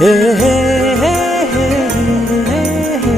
হে হে হে হে হে হে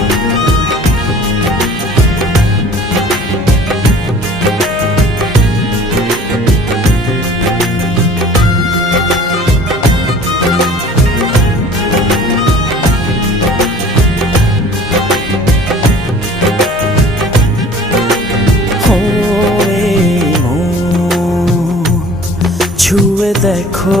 ছুঁয়ে দেখো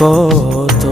কত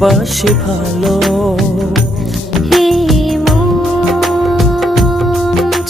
বাসি ভালো,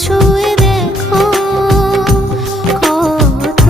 ছুঁয়ে দেখো কত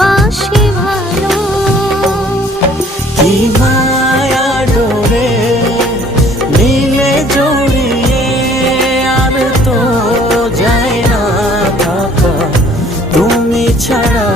বাসি ভালো। কি মায়া ডোরে মিলে জড়িয়ে আর তো যায় না থাকা তুমি ছাড়া।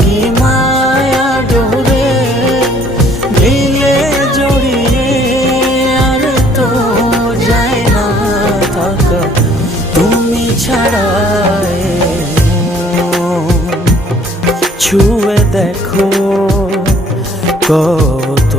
কি মায়া ডোরে মিলে জড়িয়ে আর তো যায় না থাকা তুমি ছাড়া। ছুঁয়ে দেখো কত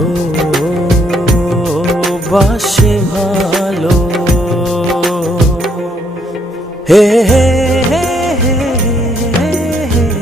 বাসি ভালো। হে হে হে হে হে হে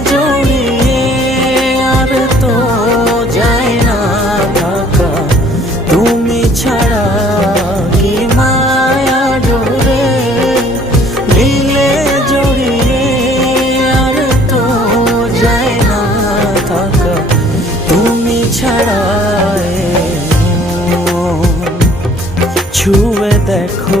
ছুঁয়ে দেখো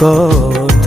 কত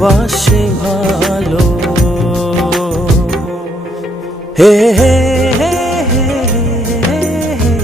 বাসি ভালো। হে হে হে হে হে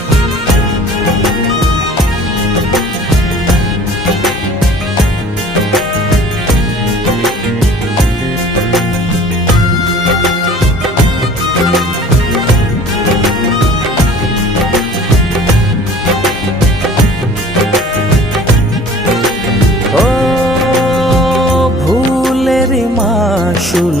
মাসুল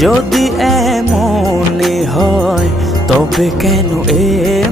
যদি এমনই হয় তবে কেন এ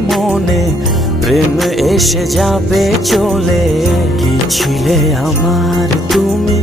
মনে প্রেম এসে যাবে চলে। কি ছিলে আমার তুমি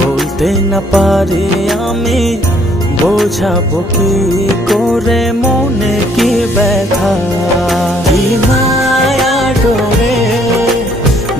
বলতে না পারি আমি, বোঝাবো কি করে মনে কি ব্যথা। কি মায়া ডোরে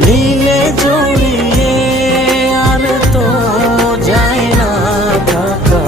নীলে জড়িয়ে আর তো যায় না থাকা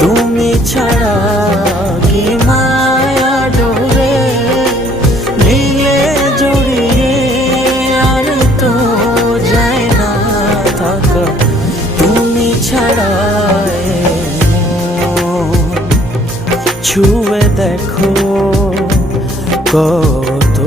তুমি ছাড়া। কি মায়া ডোরে নীলে জড়িয়ে আর তো যায় না থাকা তুমি ছাড়া। ছুঁয়ে দেখো কত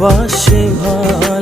বাসি ভালো।